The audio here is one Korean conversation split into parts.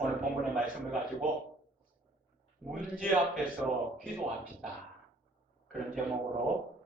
오늘 본문의 말씀을 가지고 문제 앞에서 기도합시다. 그런 제목으로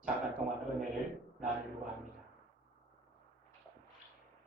잠깐 동안 은혜를 나누려고 합니다.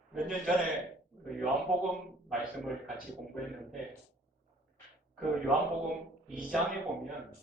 몇 년 전에 요한복음 말씀을 같이 공부했는데 그 요한복음 2장에 보면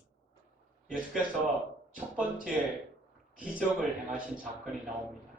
예수께서 첫 번째 기적을 행하신 사건이 나옵니다.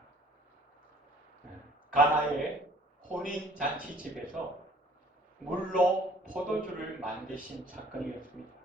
가나의 혼인잔치집에서 물로 포도주를 만드신 사건이었습니다.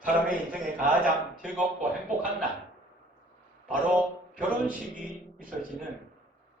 사람의 인생에 가장 즐겁고 행복한 날, 바로 결혼식이 있어지는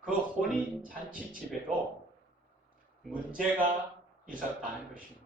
그 혼인잔치집에도 문제가 있었다는 것입니다.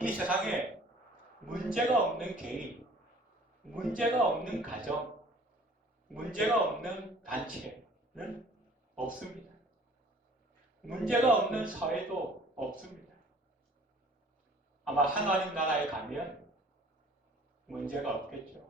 이 세상에 문제가 없는 개인, 문제가 없는 가정, 문제가 없는 단체는 없습니다. 문제가 없는 사회도 없습니다. 아마 하나님 나라에 가면 문제가 없겠죠.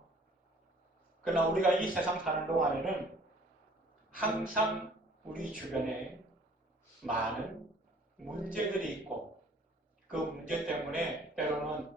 그러나 우리가 이 세상 사는 동안에는 항상 우리 주변에 많은 문제들이 있고 그 문제 때문에 때로는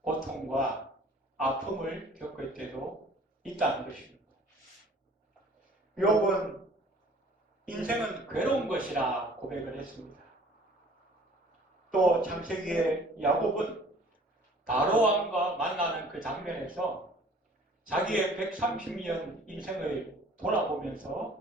고통과 아픔을 겪을 때도 있다는 것입니다. 욥은 인생은 괴로운 것이라 고백을 했습니다. 또 창세기의 야곱은 바로왕과 만나는 그 장면에서 자기의 130년 인생을 돌아보면서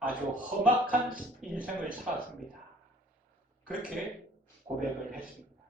아주 험악한 인생을 살았습니다. 그렇게 고백을 했습니다.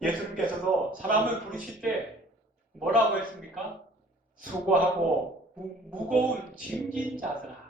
예수님께서도 사람을 부르실 때 뭐라고 했습니까? 수고하고 무거운 짐진 자들아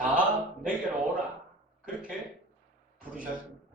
다 내게로 오라. 그렇게 부르셨습니다.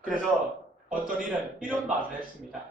그래서 어떤 이는 이런 말을 했습니다.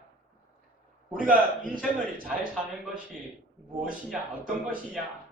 우리가 인생을 잘 사는 것이 무엇이냐, 어떤 것이냐,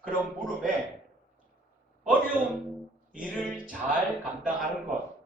그런 물음에 어려운 일을 잘 감당하는 것,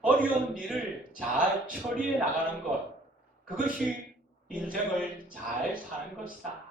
어려운 일을 잘 처리해 나가는 것, 그것이 인생을 잘 사는 것이다.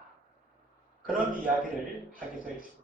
그런 이야기를 하기도 했습니다.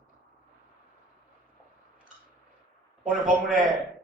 오늘 본문에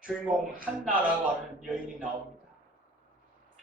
주인공 한나라고 하는 여인이 나옵니다.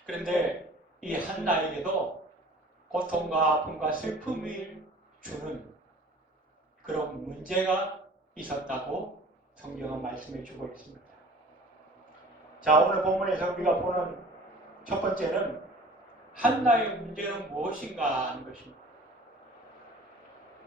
그런데 이 한나에게도 고통과 아픔과 슬픔을 주는 그런 문제가 있었다고 성경은 말씀해 주고 있습니다. 자, 오늘 본문에서 우리가 보는 첫 번째는 한나의 문제는 무엇인가 하는 것입니다.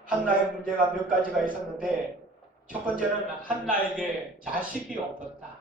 한나의 문제가 몇 가지가 있었는데 첫 번째는 한나에게 자식이 없었다.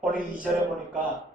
오늘 2절에 보니까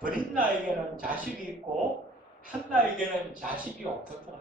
브릿나에게는 자식이 있고 한나에게는 자식이 없었더라.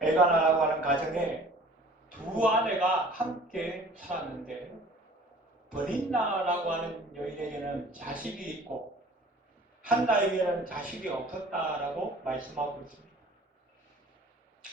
엘가나라고 하는 가정에 두 아내가 함께 살았는데 브릿나라고 하는 여인에게는 자식이 있고 한나에게는 자식이 없었다라고 말씀하고 있습니다.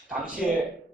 당시에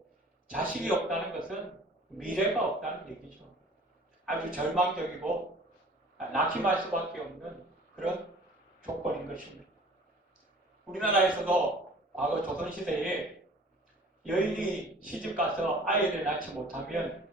자식이 없다는 것은 미래가 없다는 얘기죠. 아주 절망적이고 낙심할 수밖에 없는 그런 조건인 것입니다. 우리나라에서도 과거 조선시대에 여인이 시집가서 아이를 낳지 못하면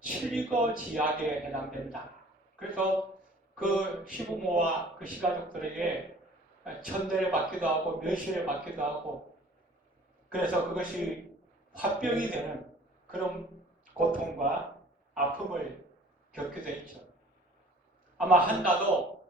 칠거지약에 해당된다. 그래서 그 시부모와 그 시가족들에게 천대를 받기도 하고 멸시를 받기도 하고 그래서 그것이 화병이 되는 그런 고통과 아픔을 겪기도 했죠. 아마 한나도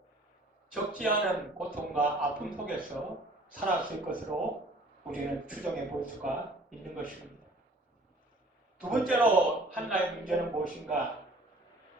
적지 않은 고통과 아픔 속에서 살았을 것으로 우리는 추정해 볼 수가 있는 것입니다. 두 번째로 한나의 문제는 무엇인가?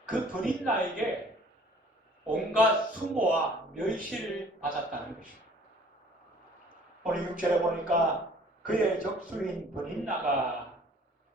그 브릿나에게 온갖 수모와 멸시를 받았다는 것입니다. 오늘 6절에 보니까 그의 적수인 브릿나가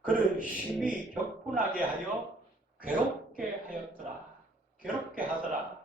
그를 심히 격분하게 하여 괴롭게 하였더라. 괴롭게 하더라.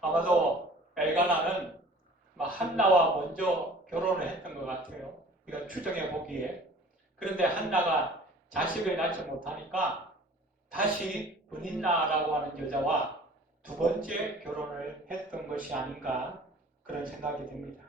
아마도 엘가나는 한나와 먼저 결혼을 했던 것 같아요. 우리가 추정해 보기에. 그런데 한나가 자식을 낳지 못하니까 다시 브릿나라고 하는 여자와 두 번째 결혼을 했던 것이 아닌가 그런 생각이 듭니다.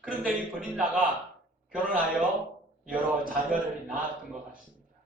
그런데 이 브릿나가 결혼하여 여러 자녀를 낳았던 것 같습니다.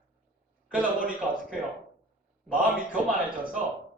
그러다 보니까 어떻게 해요? 마음이 교만해져서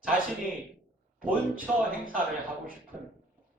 자신이 본처 행사를 하고 싶은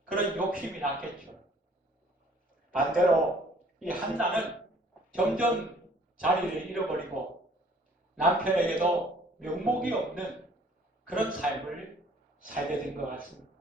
그런 욕심이 났겠죠. 반대로 이 한나는 점점 자리를 잃어버리고 남편에게도 명목이 없는 그런 삶을 살게 된 것 같습니다.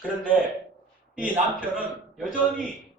그런데 이 남편은 여전히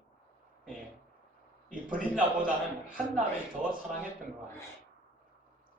이 브린나보다는 한나를 더 사랑했던 것 같아요.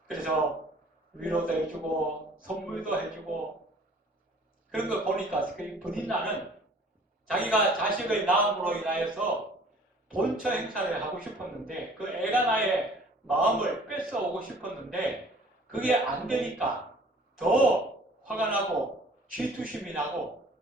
그래서 위로도 해주고 선물도 해주고 그런 걸 보니까 그 브린나는 자기가 자식의 낳음으로 인하여서 본처 행사를 하고 싶었는데 그 엘가나의 마음을 뺏어오고 싶었는데 그게 안 되니까 더 화가 나고 질투심이 나고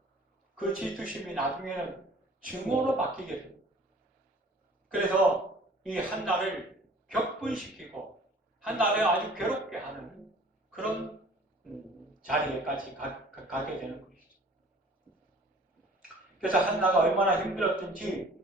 그 질투심이 나중에는 증오로 바뀌게 됩니다. 그래서 이 한나를 격분시키고 한나를 아주 괴롭게 하는 그런 자리에까지 가게 되는 것이죠. 그래서 한나가 얼마나 힘들었든지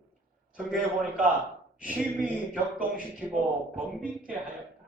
성경에 보니까 심히 격동시키고 번민케 하였다.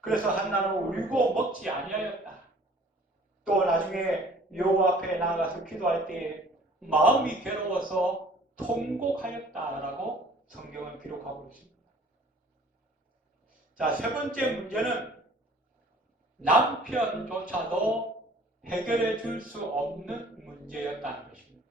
그래서 한나는 울고 먹지 아니하였다. 또 나중에 여호와 앞에 나가서 기도할 때 마음이 괴로워서 통곡하였다라고 성경은 기록하고 있습니다. 자, 세 번째 문제는 남편조차도 해결해 줄 수 없는 문제였다는 것입니다.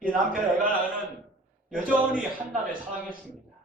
이 남편 엘가나는 여전히 한나를 사랑했습니다.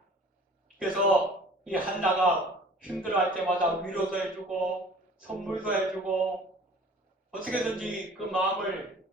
그래서 이 한나가 힘들어할 때마다 위로도 해주고 선물도 해주고 어떻게든지 그 마음을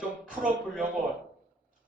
좀 풀어보려고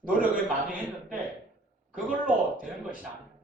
노력을 많이 했는데 그걸로 되는 것이 아니에요.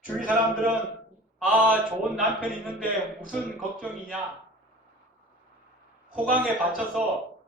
주위 사람들은 좋은 남편이 있는데 무슨 걱정이냐, 호강에 받쳐서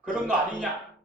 그런 거 아니냐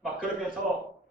막 그러면서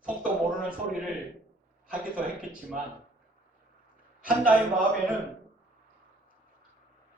속도 모르는 소리를 하기도 했겠지만 한나의 마음에는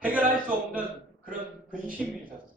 해결할 수 없는 그런 근심이 있었어요.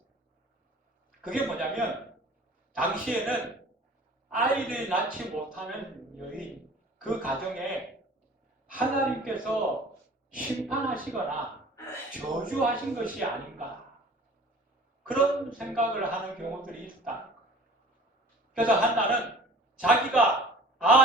그게 뭐냐면 당시에는 아이를 낳지 못하는 여인, 그 가정에 하나님께서 심판하시거나 저주하신 것이 아닌가 그런 생각을 하는 경우들이 있었다는 거예요. 그래서 한나는 자기가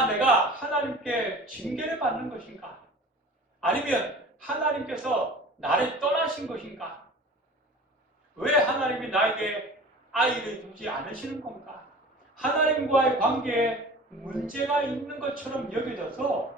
내가 하나님께 징계를 받는 것인가 아니면 하나님께서 나를 떠나신 것인가 왜 하나님이 나에게 아이를 주지 않으시는 건가 하나님과의 관계에 문제가 있는 것처럼 여겨져서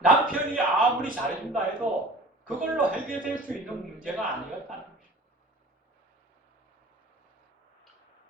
남편이 아무리 잘해준다 해도 그걸로 해결될 수 있는 문제가 아니었다는 거죠.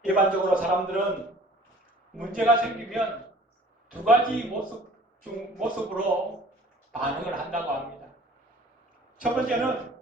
일반적으로 사람들은 문제가 생기면 두 가지 모습으로 반응을 한다고 합니다. 첫 번째는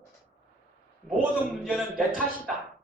모든 문제는 내 탓이다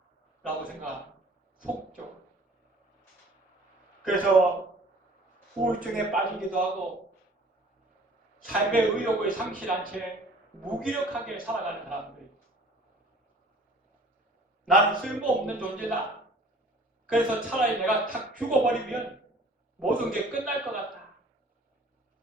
라고 생각합니다. 속적으로. 그래서 우울증에 빠지기도 하고 삶의 의욕을 상실한 채 무기력하게 살아가는 사람들이 나는 쓸모없는 존재다. 그래서 차라리 내가 탁 죽어버리면 모든 게 끝날 것 같다.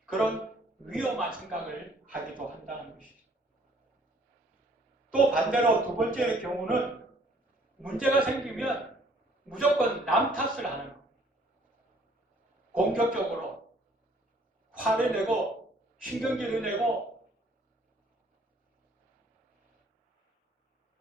그런 위험한 생각을 하기도 한다는 것이죠. 또 반대로 두 번째 경우는 문제가 생기면 무조건 남 탓을 하는 거예요. 공격적으로 화를 내고 신경질을 내고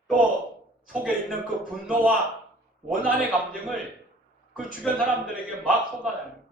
또 속에 있는 그 분노와 원한의 감정을 그 주변 사람들에게 막 쏟아내는 거예요.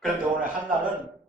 그런데 오늘 한나는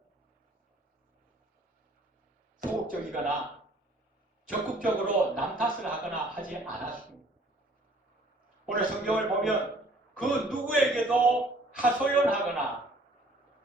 소극적이거나 적극적으로 남 탓을 하거나 하지 않았습니다. 오늘 성경을 보면 그 누구에게도 하소연하거나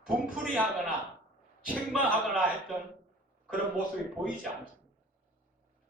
분풀이하거나 책망하거나 했던 그런 모습이 보이지 않습니다.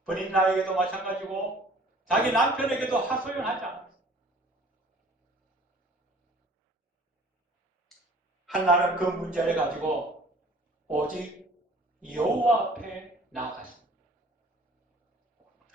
브린나에게도 마찬가지고 자기 남편에게도 하소연하지 않았습니다. 한나는 그 문제를 가지고 오직 여호와 앞에 나아갔습니다.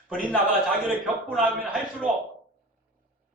브린나가 자기를 격분하면 할수록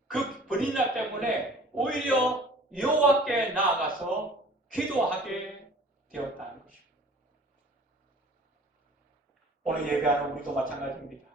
그 불인자 때문에 오히려 여호와께 나아가서 기도하게 되었다는 것입니다. 오늘 예배하는 우리도 마찬가지입니다.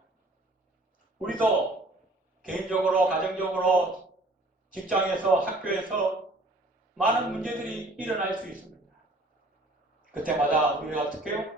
우리도 개인적으로, 가정적으로, 직장에서, 학교에서 많은 문제들이 일어날 수 있습니다. 그때마다 우리가 어떻게 해요?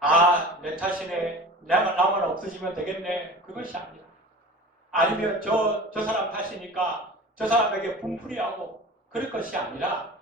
아, 내 탓이네. 나만 없어지면 되겠네. 그것이 아니라. 아니면 저 사람 탓이니까 저 사람에게 분풀이하고 그럴 것이 아니라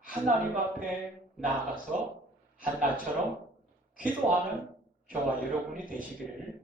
하나님 앞에 나아가서 한나처럼 기도하는 저와 여러분이 되시기를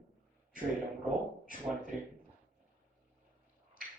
주의 이름으로 축원드립니다.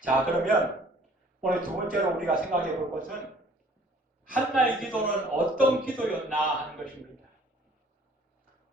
자, 그러면 오늘 두 번째로 우리가 생각해 볼 것은 한나의 기도는 어떤 기도였나 하는 것입니다.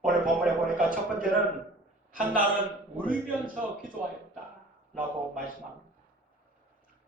오늘 본문에 보니까 첫 번째는 한나는 울면서 기도하였다라고 말씀합니다.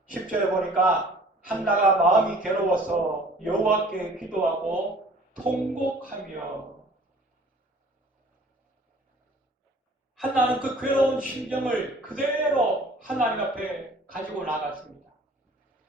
10절에 보니까 한나가 마음이 괴로워서 여호와께 기도하고 통곡하며, 한나는 그 괴로운 심정을 그대로 하나님 앞에 가지고 나갔습니다.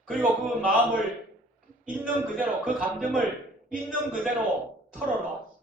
그리고 그 마음을 있는 그대로, 그 감정을 있는 그대로 털어놓았습니다.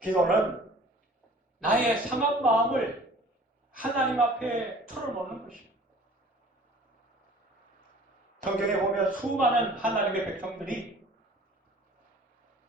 기도는 나의 상한 마음을 하나님 앞에 털어놓는 것입니다. 성경에 보면 수많은 하나님의 백성들이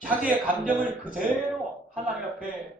자기의 감정을 그대로 하나님 앞에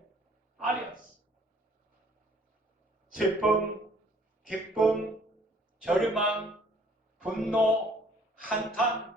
아뢰었습니다. 슬픔, 기쁨, 절망, 분노, 한탄,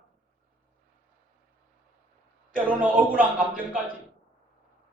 때로는 억울한 감정까지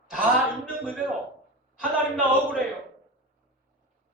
다 있는 그대로 하나님 나 억울해요.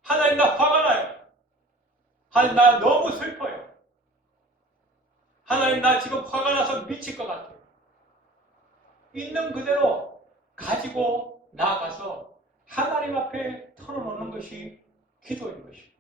하나님 나 화가 나요. 하나님 나 너무 슬퍼요. 하나님 나 지금 화가 나서 미칠 것 같아요. 있는 그대로 가지고 나아가서 하나님 앞에 털어놓는 것이 기도인 것입니다.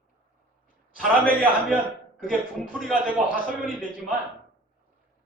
사람에게 하면 그게 분풀이가 되고 하소연이 되지만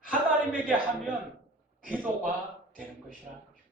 하나님에게 하면 기도가 되는 것이라는 거죠.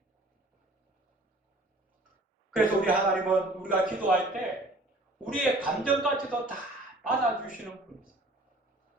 그래서 우리 하나님은 우리가 기도할 때 우리의 감정까지도 다 받아주시는 분이세요.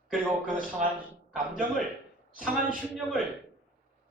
그리고 그 상한 감정을, 상한 심령을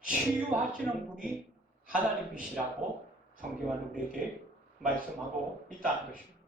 치유하시는 분이 하나님이시라고 성경은 우리에게 말씀하고 있다는 것입니다.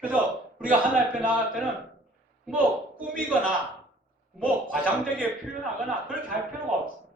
그래서 우리가 하나님 앞에 나갈 때는 뭐 꾸미거나 뭐 과장되게 표현하거나 그렇게 할 필요가 없어요.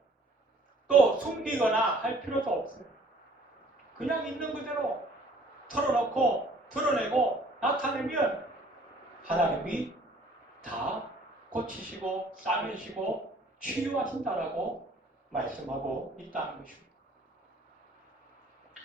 또 숨기거나 할 필요도 없어요. 그냥 있는 그대로 털어놓고 드러내고 나타내면 하나님이 다 고치시고 싸매시고 치유하신다라고 말씀하고 있다는 것입니다.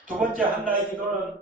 두 번째 한나의 기도는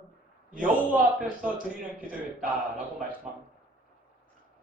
여호와 앞에서 드리는 기도였다라고 말씀합니다.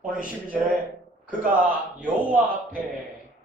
오늘 12절에 그가 여호와 앞에,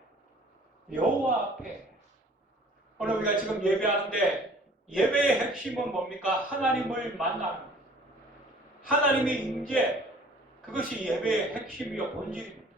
오늘 우리가 지금 예배하는데 예배의 핵심은 뭡니까? 하나님을 만나는 거예요. 하나님의 임재, 그것이 예배의 핵심이요 본질입니다.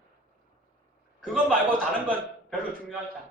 그것 말고 다른 건 별로 중요하지 않아요.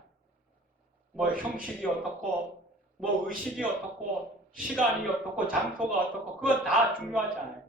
뭐 형식이 어떻고 뭐 의식이 어떻고 시간이 어떻고 장소가 어떻고 그건 다 중요하지 않아요.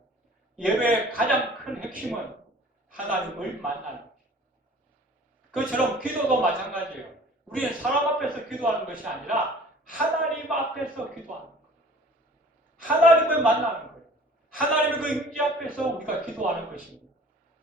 예배의 가장 큰 핵심은 하나님을 만나는 거죠. 그처럼 기도도 마찬가지예요. 우리는 사람 앞에서 기도하는 것이 아니라 하나님 앞에서 기도하는 거예요. 하나님을 만나는 거예요. 하나님의 그 임재 앞에서 우리가 기도하는 것입니다.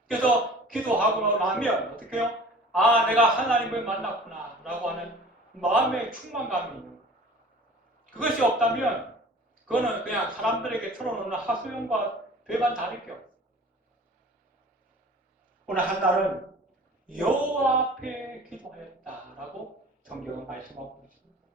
그래서 기도하고 나면 어떻게 해요? 아, 내가 하나님을 만났구나 라고 하는 마음의 충만감이 있는 거예요. 그것이 없다면 그거는 그냥 사람들에게 털어놓는 하소연과 별반 다를 게 없어요. 오늘 한나는 여호와 앞에 기도하였다라고 성경은 말씀하고 있습니다.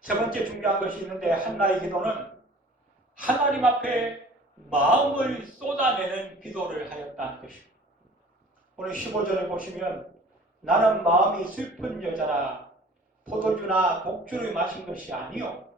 세 번째 중요한 것이 있는데 한나의 기도는 하나님 앞에 마음을 쏟아내는 기도를 하였다는 것입니다. 오늘 15절을 보시면 나는 마음이 슬픈 여자라 포도주나 복주를 마신 것이 아니요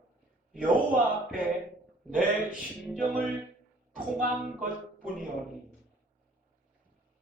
여호와 앞에 내 심정을 통한 것뿐이오니.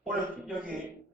오늘 여기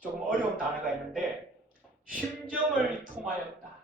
조금 어려운 단어가 있는데 심정을 통하였다.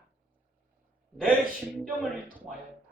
내 심정을 통하였다.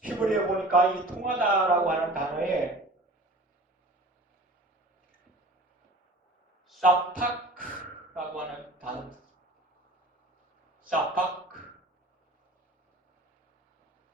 히브리에 보니까 이 통하다라고 하는 단어에 사파크라고 하는 단어, 사파크.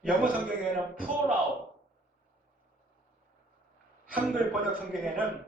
영어 성경에는 pourout, 한글 번역 성경에는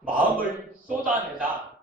마음을 쏟아내다,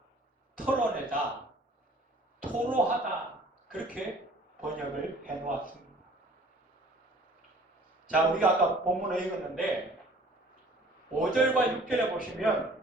털어내다, 토로하다, 그렇게 번역을 해놓았습니다. 자, 우리가 아까 본문을 읽었는데 5절과 6절에 보시면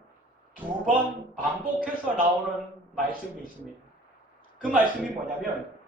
두 번 반복해서 나오는 말씀이 있습니다. 그 말씀이 뭐냐면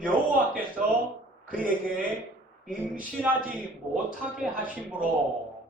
여호와께서 그에게 임신하지 못하게 하심으로,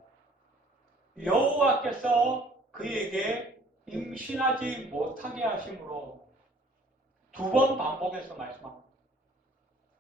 여호와께서 그에게 임신하지 못하게 하심으로 두 번 반복해서 말씀합니다.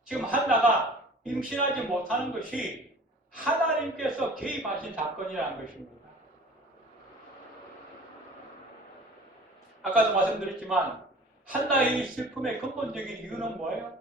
지금 한나가 임신하지 못하는 것이 하나님께서 개입하신 사건이라는 것입니다. 아까도 말씀드렸지만 한나의 이 슬픔의 근본적인 이유는 뭐예요?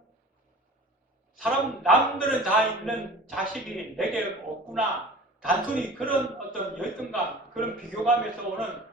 남들은 다 있는 자식이 내게 없구나. 단순히 그런 어떤 열등감, 그런 비교감에서 오는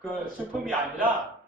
그 슬픔이 아니라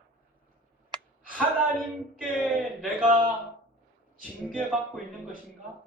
하나님께 내가 징계받고 있는 것인가?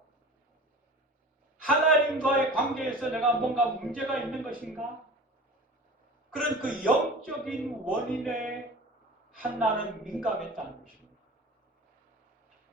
하나님과의 관계에서 내가 뭔가 문제가 있는 것인가? 그런 그 영적인 원인에 한나는 민감했다는 것입니다.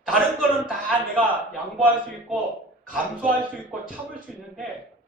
다른 거는 다 내가 양보할 수 있고 감수할 수 있고 참을 수 있는데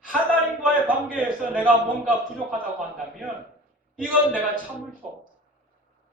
하나님과의 관계에서 내가 뭔가 부족하다고 한다면 이건 내가 참을 수 없다.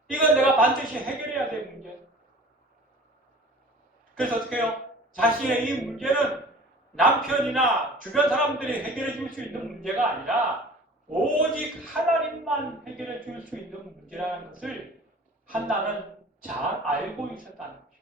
이건 내가 반드시 해결해야 될 문제다. 그래서 어떻게 해요? 자신의 이 문제는 남편이나 주변 사람들이 해결해 줄 수 있는 문제가 아니라 오직 하나님만 해결해 줄 수 있는 문제라는 것을 한나는 잘 알고 있었다는 거죠.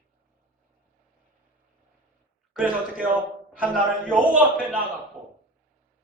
그래서 어떻게 해요? 한나는 여호와 앞에 나아갔고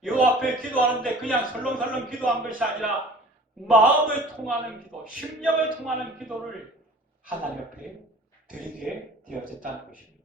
여호와 앞에 기도하는데 그냥 설렁설렁 기도한 것이 아니라 마음을 통하는 기도, 심령을 통하는 기도를 하나님 앞에 드리게 되어졌다는 것입니다.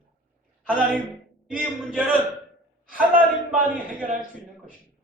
하나님, 이 문제는 하나님만이 해결할 수 있는 것입니다.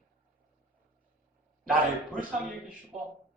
나를 불쌍히 여기시고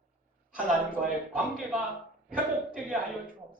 하나님과의 관계가 회복되게 하여 주옵소서.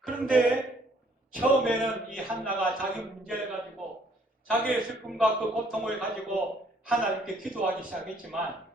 그런데 처음에는 이 한나가 자기 문제를 가지고 자기의 슬픔과 그 고통을 가지고 하나님께 기도하기 시작했지만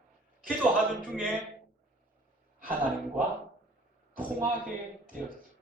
기도하던 중에 하나님과 통하게 되었습니다.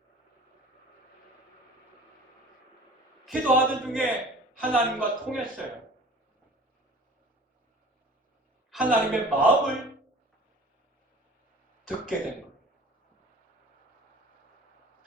기도하던 중에 하나님과 통했어요. 하나님의 마음을 듣게 된 거예요.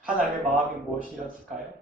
하나님의 마음이 무엇이었을까요?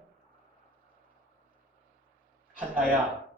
한나야,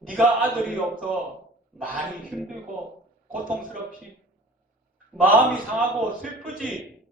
네가 아들이 없어 많이 힘들고 고통스럽지, 마음이 상하고 슬프지.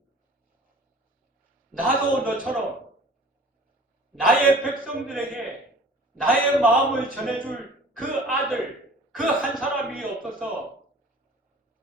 나도 너처럼 나의 백성들에게 나의 마음을 전해줄 그 아들, 그 한 사람이 없어서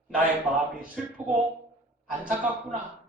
나의 마음이 슬프고 안타깝구나.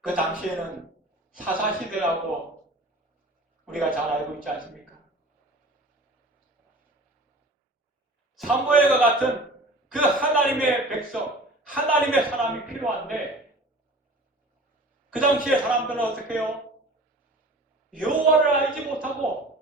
그 당시에는 사사시대라고 우리가 잘 알고 있지 않습니까? 사무엘과 같은 그 하나님의 백성, 하나님의 사람이 필요한데 그 당시에 사람들은 어떻게 해요? 여호와를 알지 못하고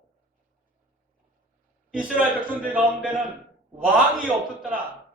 이스라엘 백성들 가운데는 왕이 없었더라.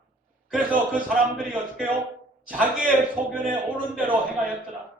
그래서 그 사람들이 어떻게 해요? 자기의 소견에 옳은 대로 행하였더라.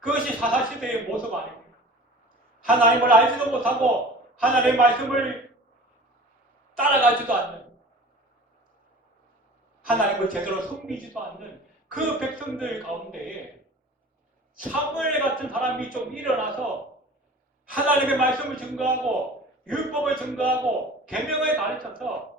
그것이 사사시대의 모습 아닙니까? 하나님을 알지도 못하고 하나님의 말씀을 따라가지도 않는, 하나님을 제대로 섬기지도 않는 그 백성들 가운데에 사무엘 같은 사람이 좀 일어나서 하나님의 말씀을 증거하고 율법을 증거하고 계명을 가르쳐서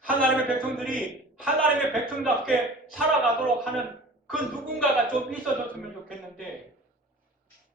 하나님의 백성들이 하나님의 백성답게 살아가도록 하는 그 누군가가 좀 있어줬으면 좋겠는데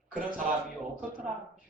그런 사람이 없었더라는 거죠.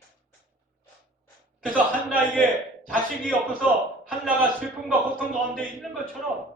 그래서 한나에게 자식이 없어서 한나가 슬픔과 고통 가운데 있는 것처럼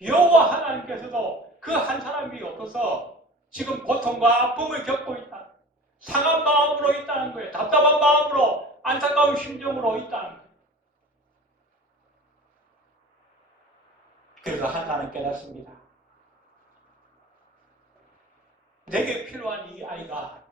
여호와 하나님께서도 그 한 사람이 없어서 지금 고통과 아픔을 겪고 있다. 상한 마음으로 있다는 거예요. 답답한 마음으로, 안타까운 심정으로 있다는 거예요. 그래서 한나는 깨닫습니다. 내게 필요한 이 아이가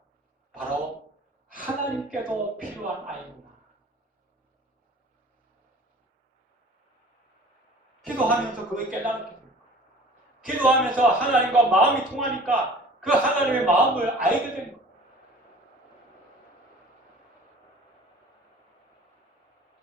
바로 하나님께도 필요한 아이구나. 기도하면서 그걸 깨닫게 됩니다. 기도하면서 하나님과 마음이 통하니까 그 하나님의 마음을 알게 된 거예요.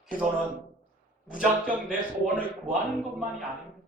기도는 무작정 내 소원을 구하는 것만이 아닙니다.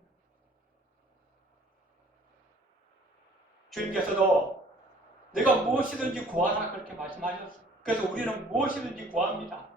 주님께서도 내가 무엇이든지 구하라 그렇게 말씀하셨어요. 그래서 우리는 무엇이든지 구합니다.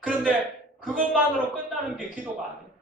그런데 그것만으로 끝나는 게 기도가 아니에요.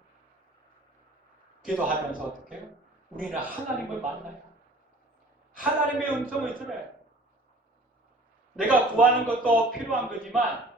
기도하면서 어떻게 해요? 우리는 하나님을 만나요. 하나님의 음성을 들어요. 내가 구하는 것도 필요한 거지만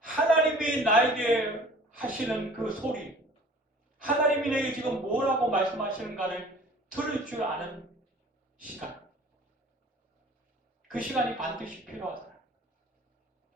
하나님이 나에게 하시는 그 소리, 하나님이 내게 지금 뭐라고 말씀하시는가를 들을 줄 아는 시간, 그 시간이 반드시 필요하다.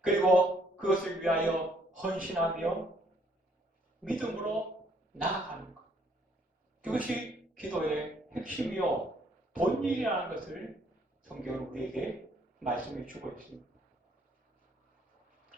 그리고 그것을 위하여 헌신하며 믿음으로 나아가는 것, 그것이 기도의 핵심이요 본질이라는 것을 성경은 우리에게 말씀해 주고 있습니다.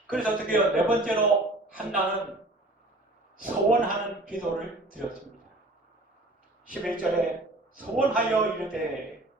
그래서 어떻게 해요? 네 번째로 한나는 서원하는 기도를 드렸습니다. 11절에 서원하여 이르되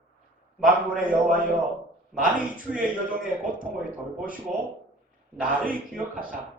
만군의 여호와여 만일 주의 여종의 고통을 돌보시고 나를 기억하사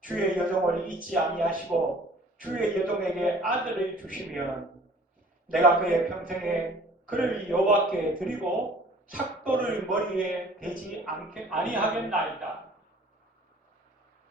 주의 여종을 잊지 아니하시고 주의 여종에게 아들을 주시면 내가 그의 평생에 그를 여호와께 드리고 삭도를 머리에 대지 아니하겠나이다.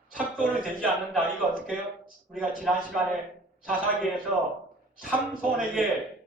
삭도를 대지 않는다. 이거 어떻게 해요? 우리가 지난 시간에 사사기에서 삼손에게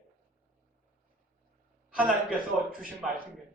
하나님께서 주신 말씀이에요.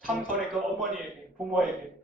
삼손의 그 어머니에게, 부모에게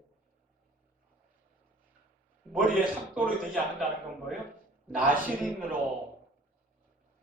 머리에 삭도를 대지 않는다는 건 뭐예요? 나실인으로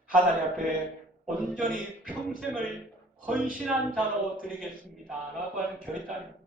하나님 앞에 온전히 평생을 헌신한 자로 드리겠습니다 라고 하는 결단입니다.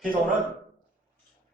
기도는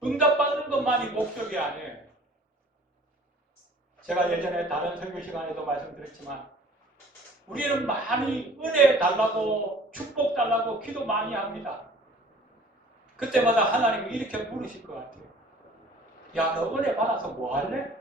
응답받는 것만이 목적이 아니에요. 제가 예전에 다른 설교 시간에도 말씀드렸지만 우리는 많이 은혜 달라고 축복 달라고 기도 많이 합니다. 그때마다 하나님이 이렇게 물으실 것 같아요. 야, 너 은혜 받아서 뭐 할래?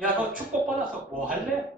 야, 너 축복 받아서 뭐 할래?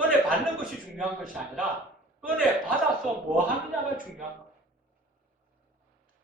은혜 받는 것이 중요한 것이 아니라 은혜 받아서 뭐 하느냐가 중요한 거예요.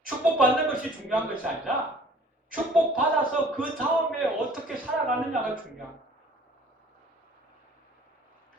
축복 받는 것이 중요한 것이 아니라 축복 받아서 그 다음에 어떻게 살아가느냐가 중요한 거예요.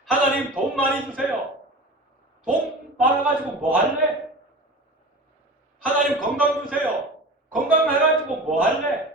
하나님 돈 많이 주세요. 돈 많아가지고 뭐 할래? 하나님 건강 주세요. 건강해가지고 뭐 할래?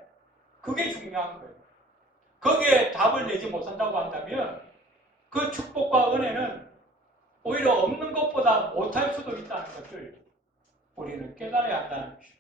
그게 중요한 거예요. 거기에 답을 내지 못한다고 한다면 그 축복과 은혜는 오히려 없는 것보다 못할 수도 있다는 것을 우리는 깨달아야 한다는 것이죠.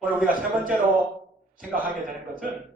오늘 우리가 세 번째로 생각하게 되는 것은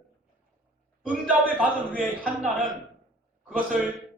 응답을 받은 후에 한나는 그것을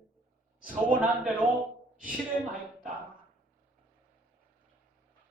서원한 대로 실행하였다.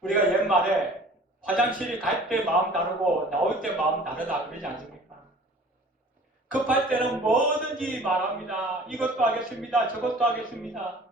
우리가 옛말에 화장실에 갈 때 마음 다르고 나올 때 마음 다르다 그러지 않습니까? 급할 때는 뭐든지 말합니다. 이것도 하겠습니다. 저것도 하겠습니다.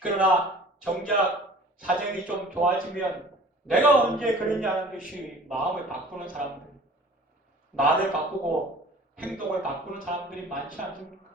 그러나 정작 사정이 좀 좋아지면 내가 언제 그랬냐는 듯이 마음을 바꾸는 사람들, 말을 바꾸고 행동을 바꾸는 사람들이 많지 않습니까?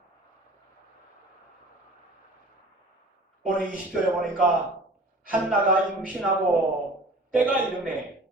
오늘 20절에 보니까 한나가 임신하고 때가 이름에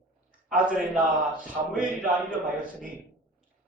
아들이나 사무엘이라 이름하였으니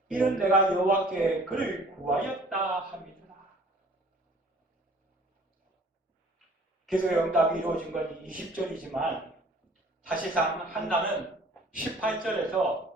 이는 내가 여호와께 그를 구하였다 합니다. 기도의 응답이 이루어진 건 20절이지만 사실상 한나는 18절에서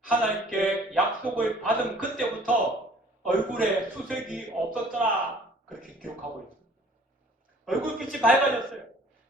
하나님께 약속을 받은 그때부터 얼굴에 수색이 없었더라 그렇게 기록하고 있습니다. 얼굴빛이 밝아졌어요.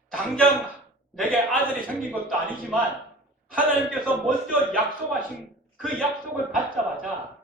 당장 내게 아들이 생긴 것도 아니지만 하나님께서 먼저 약속하신 그 약속을 받자마자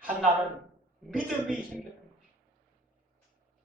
한나는 믿음이 생겼던 것이다.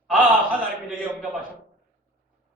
아, 하나님이 내게 응답하셨구나.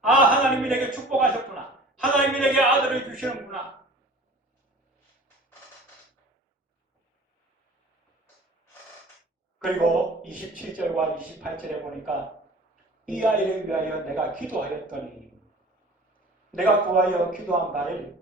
아, 하나님이 내게 축복하셨구나. 하나님이 내게 아들을 주시는구나. 그리고 27절과 28절에 보니까 이 아이를 위하여 내가 기도하였더니 내가 구하여 기도한 바를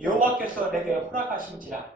여호와께서 내게 허락하신지라.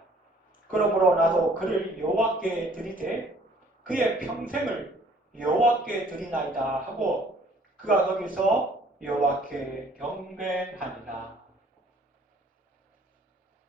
그러므로 나도 그를 여호와께 드리되 그의 평생을 여호와께 드리나이다 하고 그가 거기서 여호와께 경배하니라.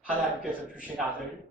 하나님께서 주신 아들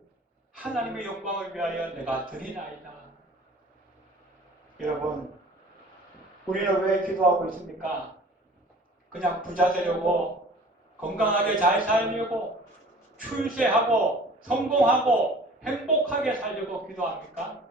하나님의 영광을 위하여 내가 드리나이다. 여러분, 우리는 왜 기도하고 있습니까? 그냥 부자 되려고, 건강하게 잘 살려고, 출세하고, 성공하고, 행복하게 살려고 기도합니까?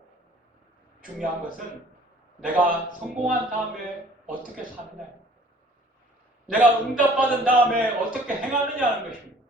중요한 것은 내가 성공한 다음에 어떻게 사느냐, 내가 응답받은 다음에 어떻게 행하느냐는 것입니다.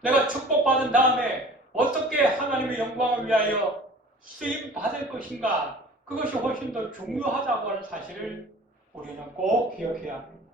내가 축복받은 다음에 어떻게 하나님의 영광을 위하여 쓰임받을 것인가, 그것이 훨씬 더 중요하다고 하는 사실을 우리는 꼭 기억해야 합니다.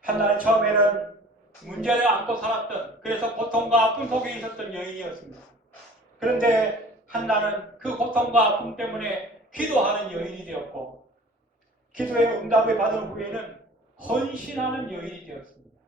한나는 처음에는 문제를 안고 살았던, 그래서 고통과 아픔 속에 있었던 여인이었습니다. 그런데 한나는 그 고통과 아픔 때문에 기도하는 여인이 되었고, 기도의 응답을 받은 후에는 헌신하는 여인이 되었습니다.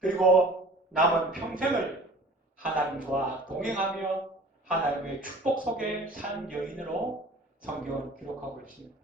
그리고 남은 평생을 하나님과 동행하며 하나님의 축복 속에 산 여인으로 성경은 기록하고 있습니다.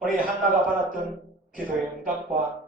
우리 한나가 받았던 기도의 응답과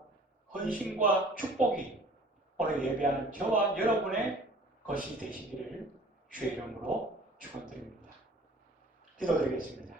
헌신과 축복이 오늘 예배하는 저와 여러분의 것이 되시기를 주의 이름으로 축원드립니다. 기도드리겠습니다.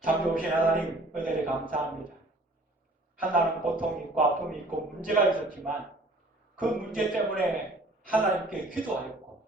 참 좋으신 하나님, 은혜를 감사합니다. 한나는 고통이 있고 아픔이 있고 문제가 있었지만 그 문제 때문에 하나님께 기도하였고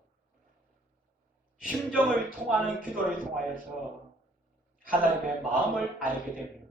심정을 통하는 기도를 통하여서 하나님의 마음을 알게 됩니다.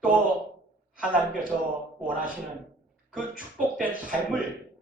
또 하나님께서 원하시는 그 축복된 삶을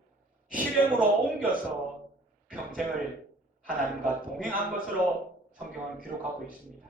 실행으로 옮겨서 평생을 하나님과 동행한 것으로 성경은 기록하고 있습니다.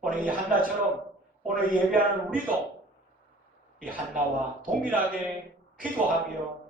오늘 이 한나처럼 오늘 예배하는 우리도 이 한나와 동일하게 기도하며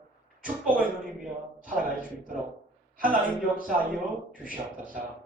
축복을 누리며 살아갈 수 있도록 하나님 역사하여 주시옵소서.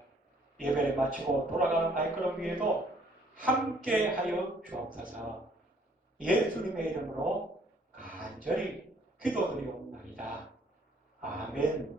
예배를 마치고 돌아가는 발걸음 위에도 함께하여 주옵소서. 예수님의 이름으로 간절히 기도드리옵나이다. 아멘.